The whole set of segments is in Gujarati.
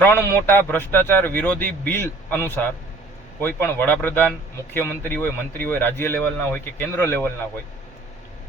ત્રણ મોટા ભ્રષ્ટાચાર વિરોધી બિલ અનુસાર કોઈ પણ વડાપ્રધાન, મુખ્યમંત્રી હોય, મંત્રી હોય, રાજ્ય લેવલના હોય કે કેન્દ્ર લેવલના હોય,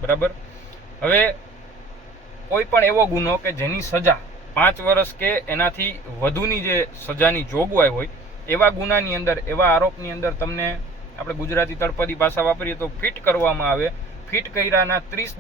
બરાબર, હવે કોઈ પણ એવો ગુનો કે જેની સજા 5 વર્ષ કે એનાથી વધુની જે સજાની જોગવાઈ હોય એવા ગુનાની અંદર, એવા આરોપની અંદર તમને આપણે ગુજરાતી તળપદી ભાષા વાપરીએ તો ફિટ કરવામાં આવે. ફિટ કર્યાના 30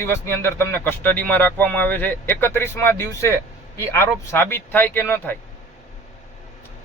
દિવસની અંદર તમને કસ્ટડીમાં રાખવામાં આવે છે. 31મા દિવસે એ આરોપ સાબિત થાય કે ન થાય,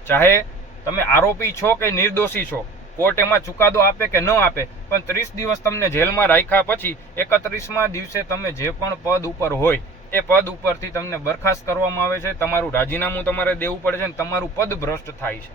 ચાહે તમે આરોપી છો કે નિર્દોષી છો, કોર્ટ એમાં ચુકાદો આપે કે ન આપે, પણ 30 દિવસ તમને જેલમાં રાખ્યા પછી 31મા દિવસે તમે જે પણ પદ ઉપર હોય એ પદ ઉપરથી તમને બરખાસ્ત કરવામાં આવે છે. તમારું રાજીનામું તમારે દેવું પડે છે અને તમારું પદ ભ્રષ્ટ થાય છે.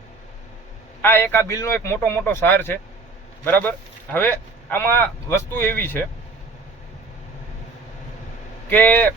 આ બિલનો એક મોટો સાર છે, બરાબર. હવે આમાં વસ્તુ એવી છે કે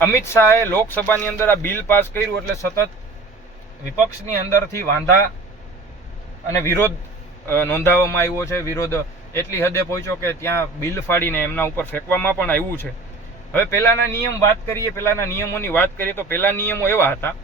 અમિત શાહે લોકસભાની અંદર આ બિલ પાસ કર્યું એટલે સતત વિપક્ષની અંદરથી વાંધા અને વિરોધ નોંધાવવામાં આવ્યો છે. વિરોધ એટલી હદે પહોંચ્યો કે ત્યાં બિલ ફાડીને એમના ઉપર ફેંકવામાં પણ આવ્યું છે. હવે પહેલાના નિયમોની વાત કરીએ તો પહેલા નિયમો એવા હતા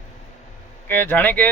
કે જાણે કે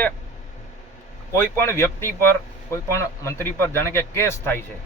કોઈ પણ વ્યક્તિ પર, કોઈ પણ મંત્રી પર જાણે કે કેસ થાય છે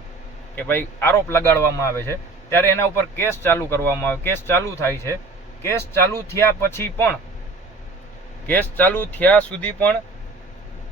કે ભાઈ આરોપ લગાડવામાં આવે છે, ત્યારે એના ઉપર કેસ ચાલુ કરવામાં આવે. કેસ ચાલુ થાય છે. કેસ ચાલુ થયા પછી પણ, કેસ ચાલુ થયા સુધી પણ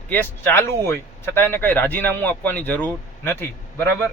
કેસ ચાલુ હોય છતાં એને કઈ રાજીનામું આપવાની જરૂર નથી, બરાબર.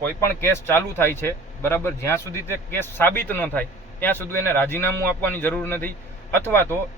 કોઈ પણ કેસ ચાલુ થાય છે, બરાબર, જ્યાં સુધી તે કેસ સાબિત ન થાય ત્યાં સુધી એને રાજીનામું આપવાની જરૂર નથી. અથવા તો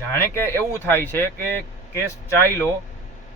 જાણે કે એવું થાય છે કે કેસ ચાલ્યો,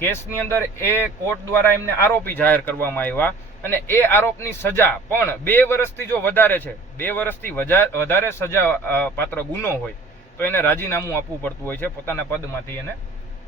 કેસની અંદર એ કોર્ટ દ્વારા એમને આરોપી જાહેર કરવામાં આવ્યા અને એ આરોપની સજા પણ 2 વર્ષથી જો વધારે છે, 2 વર્ષથી વધારે સજા પાત્ર ગુનો હોય તો એને રાજીનામું આપવું પડતું હોય છે. પોતાના પદમાંથી એને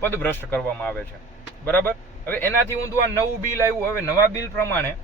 પદભ્રષ્ટ કરવામાં આવે છે, બરાબર. હવે એનાથી ઊંધું આ નવું બિલ આવ્યું. હવે નવા બિલ પ્રમાણે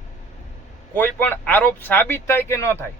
કોઈ પણ આરોપ સાબિત થાય કે ન થાય,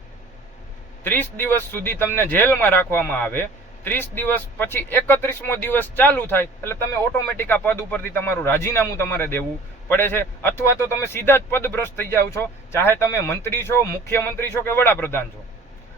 30 દિવસ સુધી તમને જેલમાં રાખવામાં આવે. 30 દિવસ પછી 31મો દિવસ ચાલુ થાય એટલે તમે ઓટોમેટિક આ પદ ઉપરથી તમારું રાજીનામું તમારે દેવું પડે છે. અથવા તો તમે સીધા જ પદભ્રષ્ટ થઈ જાવ છો, ચાહે તમે મંત્રી છો, મુખ્યમંત્રી છો કે વડાપ્રધાન છો.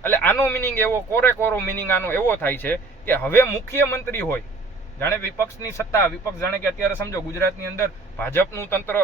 એટલે આનો મિનિંગ એવો, કોરો મિનિંગ આનો એવો થાય છે કે હવે મુખ્યમંત્રી હોય, જાણે વિપક્ષની સત્તા, વિપક્ષ જાણે કે અત્યારે સમજો ગુજરાતની અંદર ભાજપનું તંત્ર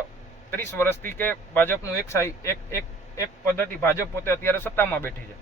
30 વર્ષથી કે ભાજપનું એક પદ્ધતિ, ભાજપ પોતે અત્યારે સત્તામાં બેઠી છે,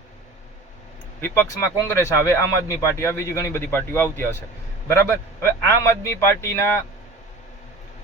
વિપક્ષમાં કોંગ્રેસ આવે, આમ આદમી પાર્ટી આવે, બીજી ઘણી બધી પાર્ટીઓ આવતી હશે, બરાબર. હવે આમ આદમી પાર્ટીના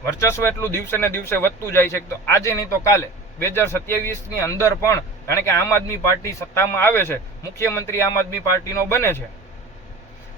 વર્ચસ્વ એટલું દિવસે ને દિવસે વધતું જાય છે. તો આજે નહીં તો કાલે 2027ની અંદર પણ જાણે કે આમ આદમી પાર્ટી સત્તામાં આવે છે, મુખ્યમંત્રી આમ આદમી પાર્ટીનો બને છે.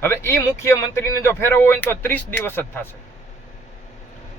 હવે એ મુખ્યમંત્રીને જો ફેરવવો હોય તો 30 દિવસ જ થશે.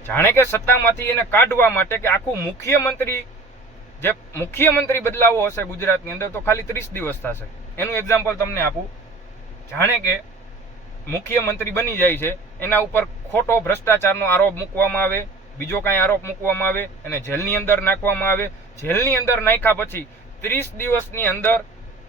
જાણે કે સત્તામાંથી એને કાઢવા માટે કે આખું મુખ્યમંત્રી બદલાવો હશે ગુજરાતની અંદર તો ખાલી 30 દિવસ થશે. એનું એક્ઝામ્પલ તમને આપું. જાણે કે મુખ્યમંત્રી બની જાય છે, એના ઉપર ખોટો ભ્રષ્ટાચારનો આરોપ મૂકવામાં આવે, બીજો કાંઈ આરોપ મૂકવામાં આવે, એને જેલની અંદર નાખવામાં આવે. જેલની અંદર નાખ્યા પછી 30 દિવસની અંદર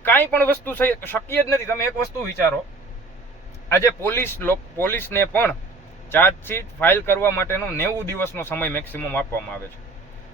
કાંઈ પણ વસ્તુ શક્ય જ નથી. તમે એક વસ્તુ વિચારો, આજે પોલીસને પણ ચાર્જશીટ ફાઇલ કરવા માટેનો 90 દિવસનો સમય મેક્સિમમ આપવામાં આવે છે.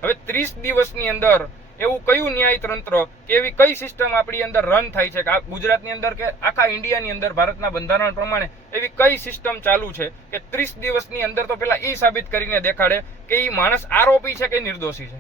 હવે 30 દિવસની અંદર એવું કયું ન્યાય તંત્ર કે એવી કઈ સિસ્ટમ આપણી અંદર રન થાય છે કે ગુજરાતની અંદર કે આખા ઇન્ડિયાની અંદર ભારતના બંધારણ પ્રમાણે એવી કઈ સિસ્ટમ ચાલુ છે કે 30 દિવસની અંદર તો પેલા એ સાબિત કરીને દેખાડે કે એ માણસ આરોપી છે કે નિર્દોષી છે.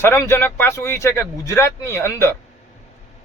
શરમજનક પાસું એ છે કે ગુજરાતની અંદર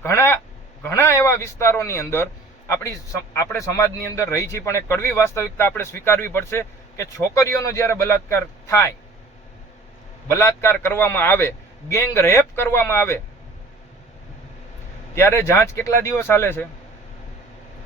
ઘણા એવા વિસ્તારોની અંદર આપણે સમાજની અંદર રહી છીએ, પણ એક કડવી વાસ્તવિકતા આપણે સ્વીકારવી પડશે કે છોકરીઓનો જ્યારે બલાત્કાર થાય, બલાત્કાર કરવામાં આવે, ગેંગ રેપ કરવામાં આવે, ત્યારે જાંચ કેટલા દિવસ હાલે છે?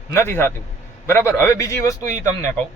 નથી થતી, બરાબર. હવે બીજી વસ્તુ એ તમને કહું,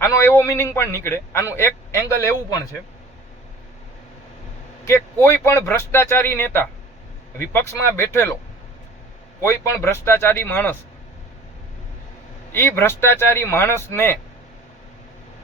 આનો એવો મિનિંગ પણ નીકળે, આનું એક એંગલ એવું પણ છે કે કોઈ પણ ભ્રષ્ટાચારી નેતા, વિપક્ષમાં બેઠેલો કોઈ પણ ભ્રષ્ટાચારી માણસ, એ ભ્રષ્ટાચારી માણસને,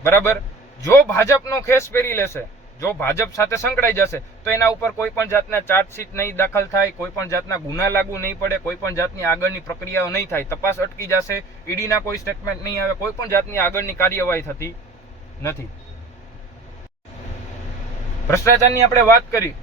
બરાબર, જો ભાજપનો ખેસ પહેરી લેશે, જો ભાજપ સાથે સંકળાઈ જશે તો એના ઉપર કોઈ પણ જાતના ચાર્જશીટ નહીં દાખલ થાય, કોઈ પણ જાતના ગુના લાગુ નહીં પડે, કોઈ પણ જાતની આગળની પ્રક્રિયાઓ નહીં થાય, તપાસ અટકી જશે, ઈડીના કોઈ સ્ટેટમેન્ટ નહીં આવે, કોઈ પણ જાતની આગળની કાર્યવાહી થતી નથી. ભ્રષ્ટાચારની આપણે વાત કરી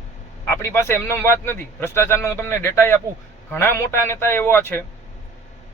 આપણી પાસે એમનેમ વાત નથી. ભ્રષ્ટાચારનો હું તમને ડેટા આપું. ઘણા મોટા નેતા એવા છે,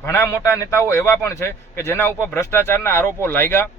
ઘણા મોટા નેતાઓ એવા પણ છે કે જેના ઉપર ભ્રષ્ટાચારના આરોપો લાગ્યા.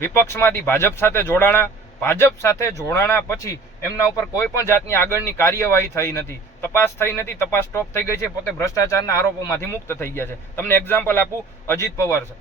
વિપક્ષમાંથી ભાજપ સાથે જોડાણા, ભાજપ સાથે જોડાણા પછી એમના ઉપર કોઈ પણ જાતની આગળની કાર્યવાહી થઈ નથી, તપાસ થઈ નથી, તપાસ સ્ટોપ થઈ ગઈ છે, પોતે ભ્રષ્ટાચારના આરોપોમાંથી મુક્ત થઈ ગયા છે. તમને એક્ઝામ્પલ આપું, અજીત પવાર છે.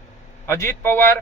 અજીત પવાર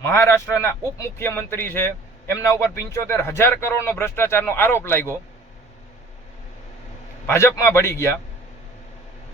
મહારાષ્ટ્રના ઉપમુખ્યમંત્રી છે, એમના ઉપર 75,000 કરોડનો ભ્રષ્ટાચારનો આરોપ લાગ્યો, ભાજપમાં ભળી ગયા,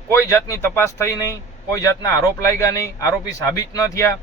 કોઈ જાતની તપાસ થઈ નહીં, કોઈ જાતના આરોપ લાગ્યા નહીં, આરોપી સાબિત ન થયા.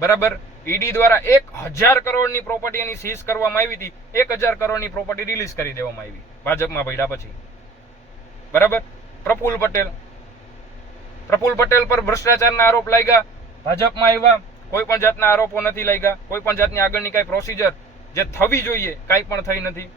બરાબર. ઈડી દ્વારા 1,000 કરોડની પ્રોપર્ટી એની સીઝ કરવામાં આવી હતી, 1,000 કરોડની પ્રોપર્ટી રિલીઝ કરી દેવામાં આવી ભાજપમાં ભળ્યા પછી. બરાબર. પ્રફુલ્લ પટેલ પર ભ્રષ્ટાચારના આરોપ લાગ્યા, ભાજપમાં આવ્યા, કોઈ પણ જાતના આરોપો નથી લાગ્યા, કોઈ પણ જાતની આગળની કઈ પ્રોસિજર જે થવી જોઈએ કાંઈ પણ થઈ નથી.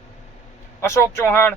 અશોક ચૌહાણ,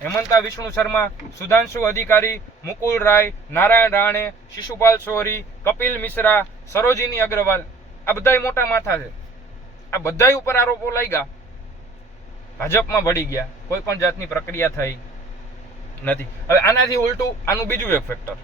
હેમંતા વિષ્ણુ શર્મા, સુધાંશુ અધિકારી, મુકુલ રાય, નારાયણ રાણે, શિશુપાલ સોરી, કપિલ મિશ્રા, સરોજિની અગ્રવાલ, આ બધાય મોટા માથા છે. આ બધાય ઉપર આરોપો લાગ્યા, ભાજપમાં ભળી ગયા, કોઈ પણ જાતની પ્રક્રિયા થઈ નથી. હવે આનાથી ઉલટું આનું બીજું એક ફેક્ટર,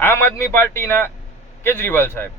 આમ આદમી પાર્ટીના કેજરીવાલ સાહેબ,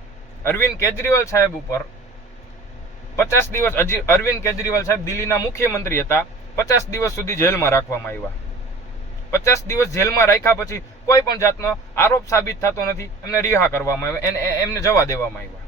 અરવિંદ કેજરીવાલ સાહેબ ઉપર 50 દિવસ, અરવિંદ કેજરીવાલ સાહેબ દિલ્હીના મુખ્યમંત્રી હતા, 50 દિવસ સુધી જેલમાં રાખવામાં આવ્યા. 50 દિવસ જેલમાં રાખ્યા પછી કોઈ પણ જાતનો આરોપ સાબિત થતો નથી, એમને રિહા કરવામાં આવ્યા, એમને જવા દેવામાં આવ્યા.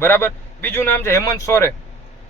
બરાબર. બીજું નામ છે હેમંત સોરેન,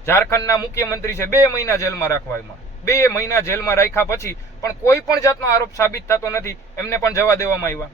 ઝારખંડના મુખ્યમંત્રી છે, 2 મહિના જેલમાં રાખવામાં, 2 મહિના જેલમાં રાખ્યા પછી પણ કોઈ પણ જાતનો આરોપ સાબિત થતો નથી, એમને પણ જવા દેવામાં આવ્યા.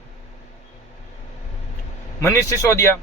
મનીષ સિસોદિયા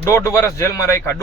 1.5 વર્ષ જેલમાં રાખ્યા,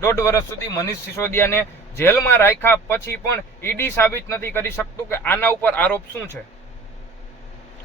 1.5 વર્ષ સુધી મનીષ સિસોદિયાને જેલમાં રાખ્યા પછી પણ ઈડી સાબિત નથી કરી શકતું કે આના ઉપર આરોપ શું છે.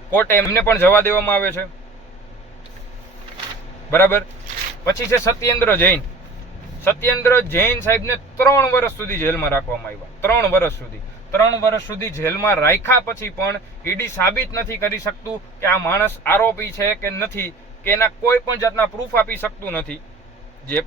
કોર્ટે એમને પણ જવા દેવામાં આવે છે. બરાબર. પછી છે સત્યેન્દ્ર જૈન સાહેબને 3 વર્ષ સુધી જેલમાં રાખવામાં આવ્યા, 3 વર્ષ સુધી જેલમાં રાખ્યા પછી પણ ઈડી સાબિત નથી કરી શકતું કે આ માણસ આરોપી છે કે નથી, કે એના કોઈ પણ જાતના પ્રૂફ આપી શકતું નથી. જે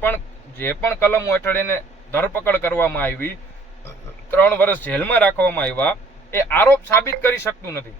પણ કલમો હેઠળ એને ધરપકડ કરવામાં આવી, 3 વર્ષ જેલમાં રાખવામાં આવ્યા, એ આરોપ સાબિત કરી શકતું નથી.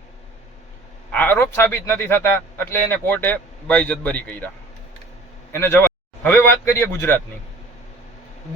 આરોપ સાબિત નથી થતા એટલે એને કોર્ટે બાઈજતબરી કર્યા, એને જવા. હવે વાત કરીએ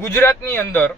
ગુજરાતની અંદર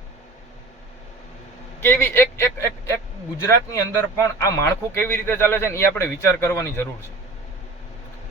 કેવી એક ગુજરાતની અંદર પણ આ માળખું કેવી રીતે ચાલે છે ને એ આપણે વિચાર કરવાની જરૂર છે.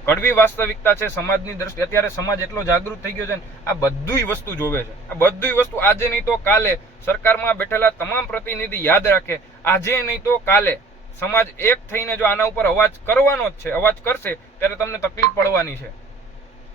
કડવી વાસ્તવિકતા છે સમાજની દ્રષ્ટિએ. અત્યારે સમાજ એટલો જાગૃત થઈ ગયો છે ને, આ બધુંય વસ્તુ જોવે છે. આ બધુંય વસ્તુ આજે નહીં તો કાલે સરકારમાં બેઠેલા તમામ પ્રતિનિધિ યાદ રાખે, આજે નહીં તો કાલે સમાજ એક થઈને જો આના ઉપર અવાજ કરવાનો જ છે, અવાજ કરશે ત્યારે તમને તકલીફ પડવાની છે.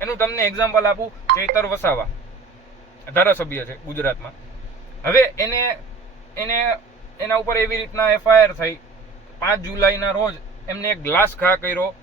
એનું તમને એક્ઝામ્પલ આપું, ચૈતર વસાવા ધારાસભ્ય છે ગુજરાતમાં. હવે એના ઉપર એવી રીતના એફઆઈઆર થઈ, 5 જુલાઈના રોજ એમને એક ગ્લાસ ઘા કર્યો,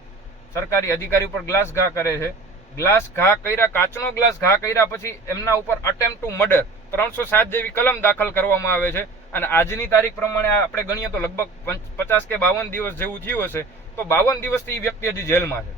સરકારી અધિકારી ઉપર ગ્લાસ ઘા કરે છે, ગ્લાસ ઘા કર્યા, કાચનો ગ્લાસ ઘા કર્યા પછી એમના ઉપર અટેમ્પ્ટ ટુ મર્ડર 307 જેવી કલમ દાખલ કરવામાં આવે છે. અને આજની તારીખ પ્રમાણે આપણે ગણીએ તો લગભગ 50 કે 52 દિવસ જેવું થયું હશે, તો 52 દિવસથી એ વ્યક્તિ હજી જેલમાં છે.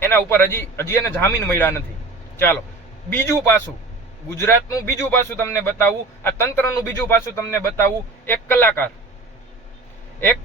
એના ઉપર હજી એને જામીન મળ્યા નથી. ચાલો બીજું પાસું, ગુજરાતનું બીજું પાસું તમને બતાવું, આ તંત્રનું બીજું પાસું તમને બતાવું. એક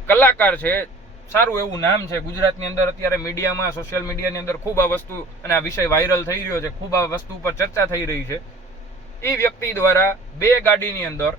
કલાકાર છે, સારું એવું નામ છે ગુજરાતની અંદર, અત્યારે મીડિયામાં, સોશિયલ મીડિયાની અંદર ખૂબ આ વસ્તુ અને આ વિષય વાયરલ થઈ રહ્યો છે, ખૂબ આ વસ્તુ ઉપર ચર્ચા થઈ રહી છે. એ વ્યક્તિ દ્વારા 2 ગાડીની અંદર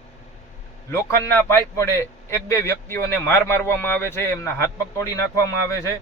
લોખંડના પાઇપ વડે 1-2 વ્યક્તિઓને મારવામાં આવે છે, એમના હાથ પગ તોડી નાખવામાં આવે છે.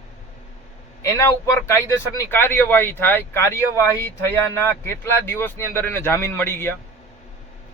એના ઉપર કાયદેસરની કાર્યવાહી થાય, કાર્યવાહી થયાના કેટલા દિવસની અંદર એને જામીન મળી ગયા,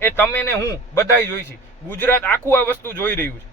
એ તમે ને હું બધાય જોઈ છે. ગુજરાત આખું આ વસ્તુ જોઈ રહ્યું છે.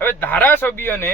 હવે ધારાસભ્યને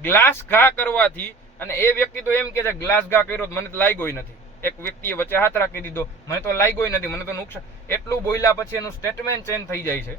ગ્લાસ ઘા કરવાથી, અને એ વ્યક્તિ તો એમ કે છે ગ્લાસ ઘા કર્યો મને તો લાગ્યો નથી, એક વ્યક્તિએ વચ્ચે હાથ રાખી દીધો, મને તો લાગ્યો નથી, મને તો નુકસાન, એટલું બોલ્યા પછી એનું સ્ટેટમેન્ટ ચેન્જ થઈ જાય છે.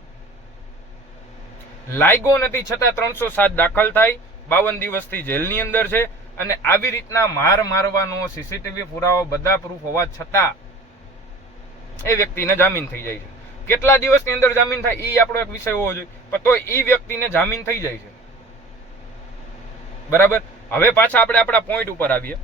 લાગ્યો નથી છતાં 307 દાખલ થાય, 52 દિવસથી જેલની અંદર છે. અને આવી રીતના મારવાનો સીસીટીવી પુરાવો બધા પ્રૂફ હોવા છતાં એ વ્યક્તિને જામીન થઈ જાય છે. કેટલા દિવસની અંદર જામીન થાય એ આપણો એક વિષય હોવો જોઈએ, પણ તો એ વ્યક્તિને જામીન થઈ જાય છે. બરાબર. હવે પાછા આપણે આપણા પોઈન્ટ ઉપર આવીએ.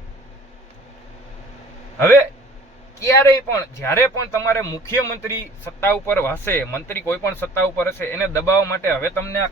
હવે ક્યારેય પણ જ્યારે પણ તમારે મુખ્યમંત્રી સત્તા ઉપર હશે, મંત્રી કોઈ પણ સત્તા ઉપર હશે, એને દબાવવા માટે હવે તમને આ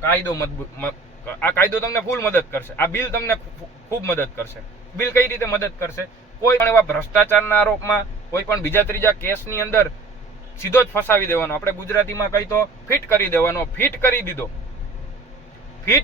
કાયદો તમને ફૂલ મદદ કરશે. આ બિલ તમને ખૂબ મદદ કરશે. બિલ કઈ રીતે મદદ કરશે? કોઈ પણ એવા ભ્રષ્ટાચારના આરોપમાં, કોઈ પણ બીજા ત્રીજા કેસની અંદર સીધો જ ફસાવી દેવાનો. આપણે ગુજરાતીમાં કહી તો ફિટ કરી દેવાનો. ફિટ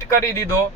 કરી દીધો,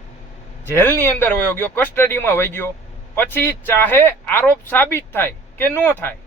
જેલની અંદર વયો ગયો, કસ્ટડીમાં વહી ગયો. પછી ચાહે આરોપ સાબિત થાય કે ન થાય,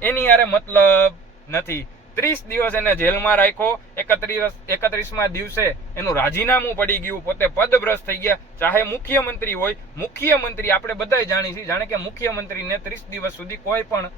એની યારે મતલબ નથી. 30 દિવસ એને જેલમાં રાખ્યો. 31મા દિવસે એનું રાજીનામું પડી ગયું, પોતે પદભ્રષ્ટ થઈ ગયા. ચાહે મુખ્યમંત્રી હોય, મુખ્યમંત્રી આપણે બધાય જાણીએ છીએ, જાણે કે મુખ્યમંત્રીને 30 દિવસ સુધી કોઈ પણ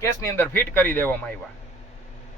કેસની અંદર ફિટ કરી દેવામાં આવ્યા.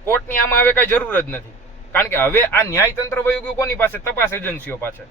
કોર્ટની આમાં હવે કઈ જરૂર જ નથી, કારણ કે હવે આ ન્યાયતંત્ર વયું ગયું કોની પાસે? તપાસ એજન્સીઓ પાસે.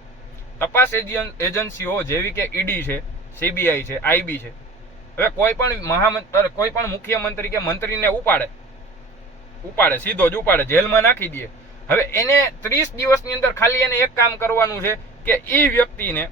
તપાસ એજન્સીઓ જેવી કે ઈડી છે, સીબીઆઈ છે, આઈબી છે. હવે કોઈ પણ મુખ્યમંત્રી કે મંત્રીને ઉપાડે, સીધો જ ઉપાડે, જેલમાં નાખી દે. હવે એને 30 દિવસની અંદર ખાલી એને એક કામ કરવાનું છે કે એ વ્યક્તિને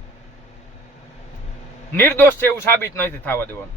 નિર્દોષ છે એવું સાબિત નથી થવા દેવાનું.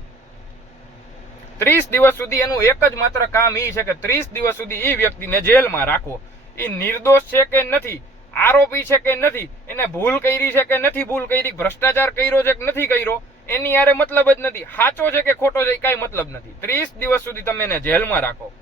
30 દિવસ સુધી એનું એક જ માત્ર કામ એ છે કે 30 દિવસ સુધી એ વ્યક્તિને જેલમાં રાખવો. એ નિર્દોષ છે કે નથી, આરોપી છે કે નથી, એને ભૂલ કરી છે કે નથી ભૂલ કરી, ભ્રષ્ટાચાર કર્યો છે કે નથી કર્યો, એની યારે મતલબ જ નથી. સાચો છે કે ખોટો છે કઈ મતલબ નથી. 30 દિવસ સુધી તમે એને જેલમાં રાખો.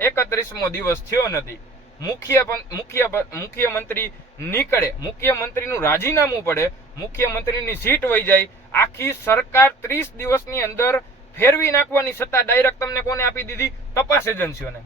31મો દિવસ થયો નથી, મુખ્યમંત્રી નીકળે, મુખ્યમંત્રીનું રાજીનામું પડે, મુખ્યમંત્રીની સીટ વહી જાય, આખી સરકાર 30 દિવસની અંદર ફેરવી નાખવાની સત્તા ડાયરેક્ટ તમને કોને આપી દીધી? તપાસ એજન્સીઓને.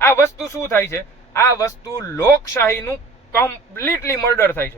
આ વસ્તુ શું થાય છે? આ વસ્તુ લોકશાહીનું કમ્પ્લીટલી મર્ડર થાય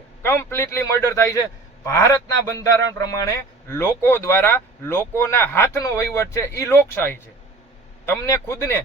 છે. ભારતના બંધારણ પ્રમાણે લોકો દ્વારા, લોકોના હાથનો વહીવટ છે, એ લોકશાહી છે. તમને ખુદને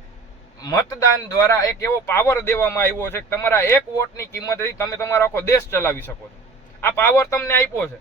મતદાન દ્વારા એક એવો પાવર દેવામાં આવ્યો છે કે તમારા એક વોટની કિંમતથી તમે તમારો આખો દેશ ચલાવી શકો છો. આ પાવર તમને આપ્યો છે.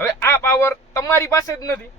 હવે આ પાવર તમારી પાસે જ નથી.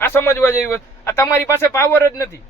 આ સમજવા જેવી વસ્તુ. આ તમારી પાસે પાવર જ નથી.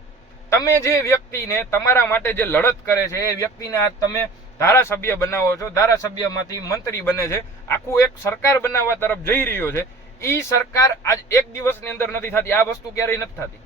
તમે જે વ્યક્તિને તમારા માટે જે લડત કરે છે એ વ્યક્તિને આજ તમે ધારાસભ્ય બનાવો છો, ધારાસભ્યમાંથી મંત્રી બને છે, આખું એક સરકાર બનાવવા તરફ જઈ રહ્યો છે. એ સરકાર આજ એક દિવસની અંદર નથી થતી. આ વસ્તુ ક્યારેય નથી થતી.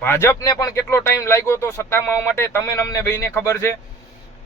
ભાજપને પણ કેટલો ટાઈમ લાગ્યો તો સત્તામાં આવવા માટે, તમે અમને બેને ખબર છે.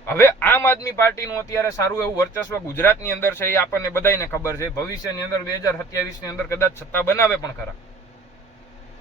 હવે આમ આદમી પાર્ટીનું અત્યારે સારું એવું વર્ચસ્વ ગુજરાતની અંદર છે, એ આપણને બધાને ખબર છે. ભવિષ્યની અંદર 2027ની અંદર કદાચ સત્તા બનાવે પણ ખરા.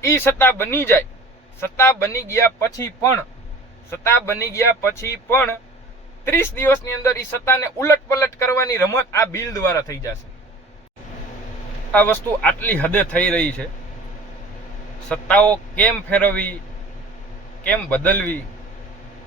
એ સત્તા બની જાય. સત્તા બની ગયા પછી પણ 30 દિવસની અંદર એ સત્તાને ઉલટપલટ કરવાની રમત આ બિલ દ્વારા થઈ જશે. આ વસ્તુ આટલી હદે થઈ રહી છે. સત્તાઓ કેમ ફેરવવી, કેમ બદલવી,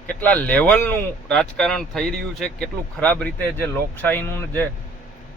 કેટલા લેવલનું રાજકારણ થઈ રહ્યું છે, કેટલું ખરાબ રીતે જે લોકશાહીનું જે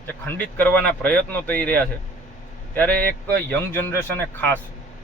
ખંડિત કરવાના પ્રયત્નો થઈ રહ્યા છે. ત્યારે એક યંગ જનરેશને ખાસ,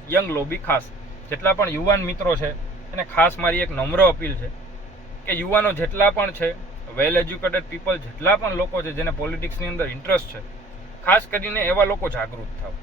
યંગ લોબી ખાસ, જેટલા પણ યુવાન મિત્રો છે એને ખાસ મારી એક નમ્ર અપીલ છે કે યુવાનો જેટલા પણ છે, વેલ એજ્યુકેટેડ પીપલ જેટલા પણ લોકો છે જેને પોલિટિક્સની અંદર ઇન્ટરેસ્ટ છે, ખાસ કરીને એવા લોકો જાગૃત થાવ.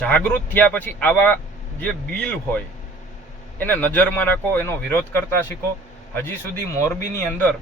જાગૃત થયા પછી આવા જે બિલ હોય એને નજરમાં રાખો, એનો વિરોધ કરતા શીખો. હજી સુધી મોરબીની અંદર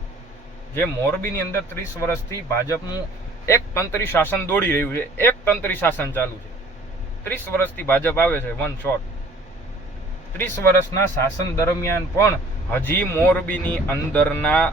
30 વર્ષથી ભાજપનું એક તંત્રી શાસન દોડી રહ્યું છે, એક તંત્રી શાસન ચાલુ છે. 30 વર્ષથી ભાજપ આવે છે, વન શોટ. 30 વર્ષના શાસન દરમિયાન પણ હજી મોરબીની અંદરના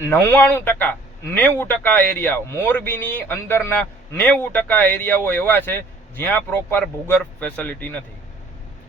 90% એરિયાઓ, મોરબીની અંદરના 90% એરિયાઓ એવા છે જ્યાં પ્રોપર ભૂગર્ભ ફેસિલિટી નથી,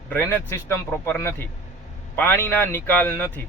ડ્રેનેજ સિસ્ટમ પ્રોપર નથી, પાણીના નિકાલ નથી.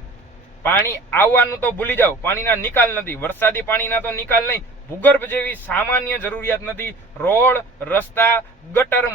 પાણી આવવાનું તો ભૂલી જાઓ, પાણીના નિકાલ નથી. વરસાદી પાણીના તો નિકાલ નહીં, ભૂગર્ભ જેવી સામાન્ય જરૂરિયાત નથી. રોડ રસ્તા ગટર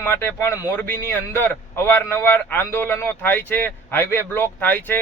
માટે પણ મોરબીની અંદર અવારનવાર આંદોલનો થાય છે, હાઈવે બ્લોક થાય છે.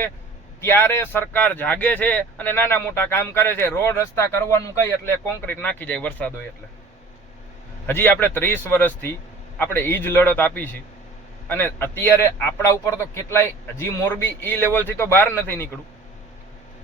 ત્યારે સરકાર જાગે છે અને નાના મોટા કામ કરે છે. રોડ રસ્તા કરવાનું કઈ એટલે કોન્ક્રીટ નાખી જાય વરસાદ હોય એટલે. હજી આપણે 30 વર્ષથી આપણે એ જ લડત આપી છે અને અત્યારે આપણા ઉપર તો કેટલાય, હજી મોરબી ઈ લેવલથી તો બહાર નથી નીકળ્યું.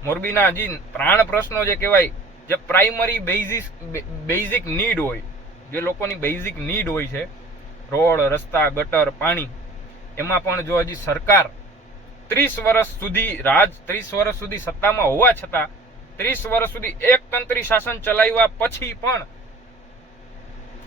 મોરબીના હજી પ્રાણ પ્રશ્નો જે કહેવાય, જે પ્રાઇમરી બેઝિક નીડ હોય, જે લોકોની બેઝિક નીડ હોય છે, રોડ રસ્તા ગટર પાણી, એમાં પણ જો હજી સરકાર 30 વર્ષ સુધી સત્તામાં હોવા છતાં 30 વર્ષ સુધી એક તંત્રી શાસન ચલાવ્યા પછી પણ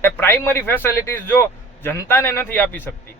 એ પ્રાઇમરી ફેસિલિટીઝ જો જનતાને નથી આપી શકતી,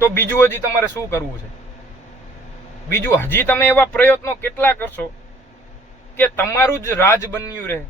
તો બીજું હજી તમારે શું કરવું છે? બીજું હજી તમે એવા પ્રયત્નો કેટલા કરશો કે તમારું જ રાજ બન્યું રહે,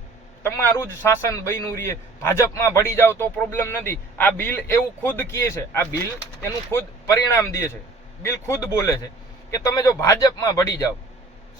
તમારું જ શાસન બન્યું રહે, ભાજપમાં ભળી જાવ તો પ્રોબ્લેમ નથી. આ બિલ એવું ખુદ કહે છે, આ બિલ એનું ખુદ પરિણામ દે છે. બિલ ખુદ બોલે છે કે તમે જો ભાજપમાં ભળી જાવ,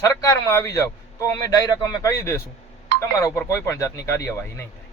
સરકારમાં આવી જાવ, તો અમે ડાયરેક્ટ અમે કહી દેશું તમારા ઉપર કોઈ પણ જાતની કાર્યવાહી નહીં થાય.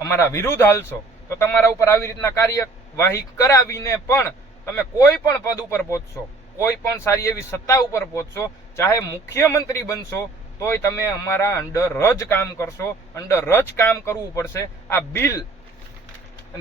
અમારા વિરુદ્ધ હાલશો તો તમારા ઉપર આવી રીતના કાર્યવાહી કરાવીને પણ તમે કોઈ પણ પદ ઉપર પહોંચશો, કોઈ પણ સારી એવી સત્તા ઉપર પહોંચશો, ચાહે મુખ્યમંત્રી બનશો, તોય તમે અમારા અંડર જ કામ કરશો, અંડર જ કામ કરવું પડશે. આ બિલ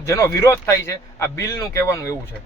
જેનો વિરોધ થાય છે, આ બિલનું કહેવાનું એવું છે.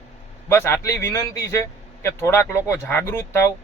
બસ આટલી વિનંતી છે કે થોડાક લોકો જાગૃત થાવ,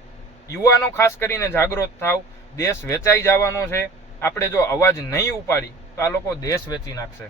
યુવાનો ખાસ કરીને જાગૃત થાવ. દેશ વેચાઈ જવાનો છે. આપણે જો અવાજ નહીં ઉપાડી તો આ લોકો દેશ વેચી નાખશે.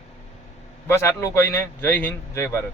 બસ આટલું કહીને જય હિન્દ, જય ભારત.